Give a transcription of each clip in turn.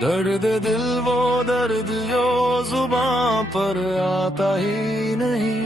दर्द दिल वो दर्द जो जुबां पर आता ही नहीं,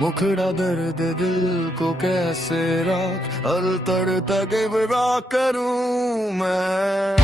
मुखड़ा दर्द दिल को कैसे रात अलतर तक इबरा करूं मैं।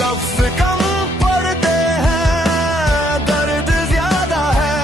लफ्ज़ कम पड़ते हैं, दर्द ज्यादा है,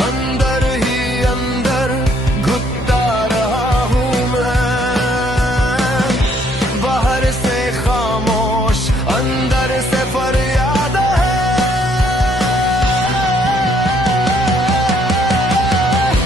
अंदर ही अंदर घुटता रहा हूँ मैं। बाहर से खामोश, अंदर से फरियाद है।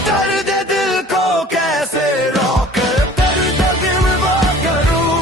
दर्द दिल को कैसे रोक दर्द दिल वो करूं,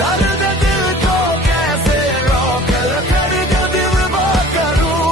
दर्द दिल को कैसे रोक दर्द दिल वो करूं।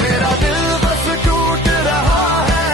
मेरा दिल बस टूट रहा है,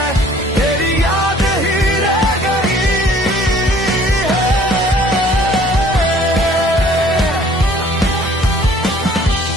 तेरी याद ही रह गई है।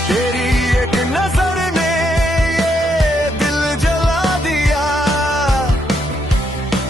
तेरी एक नजर ने ये दिल जला दिया,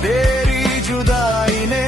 तेरी जुदाई ने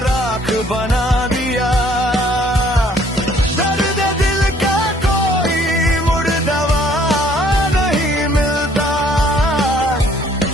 राख बना दिया। दर्द दिल का कोई मुड़ दवा नहीं मिलता,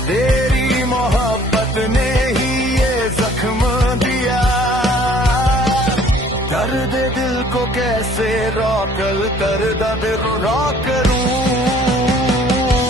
तेरी मोहब्बत ने ही ये जख्म दिया। दर्द दिल को कैसे रोकल दर्द दिल रोक करूं,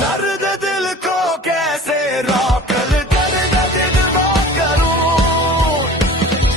दर्द दिल को कैसे रोकल दर्द दिल रोक करूं,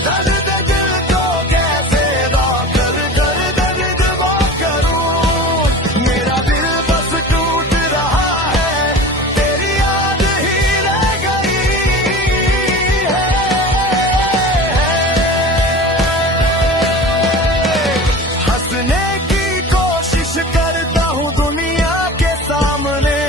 दर्द दिल को कैसे रोकल दर्द दिल रोक करूं। मेरा दिल बस टूट रहा है, तेरी याद ही रह गई है। हंसने की कोशिश करता हूँ दुनिया के सामने,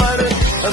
पर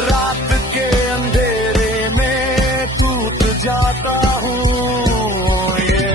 रात के अंधेरे में टूट जाता हूँ। ये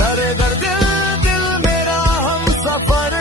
दर्द दिल दिल मेरा हम सफर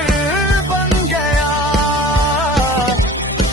बन गया,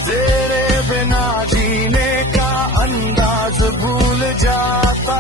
तेरे बिना जीने का अंदाज भूल जाता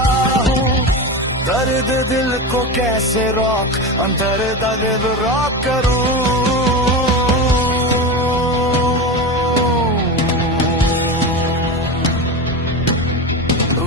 हूँ। दर्द दिल को कैसे रोक अंदर दर्द रोक करूं।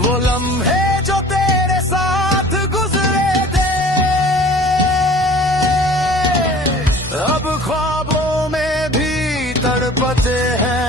वो लम्हे जो तेरे साथ गुजरे थे, अब ख्वाबों में भी तड़पते हैं।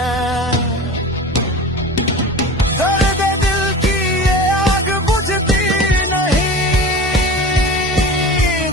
दर्द दिल की ये आग बुझती नहीं,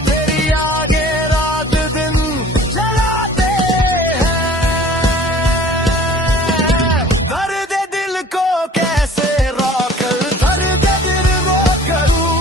तेरी आगे रात दिन जलाते हैं। दर्द दिल को कैसे रोक दर्द दिल वो करूं,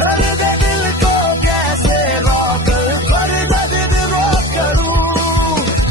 दर्द दिल को कैसे रोक दर्द दिल वो करूं।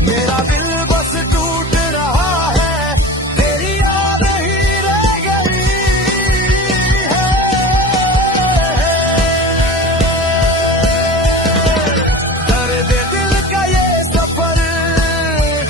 मेरा दिल बस टूट रहा है, तेरी याद ही रह गई है। दर्द दिल का ये सफर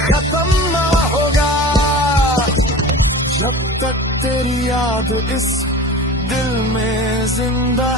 खत्म ना होगा, जब तक तेरी याद इस दिल में जिंदा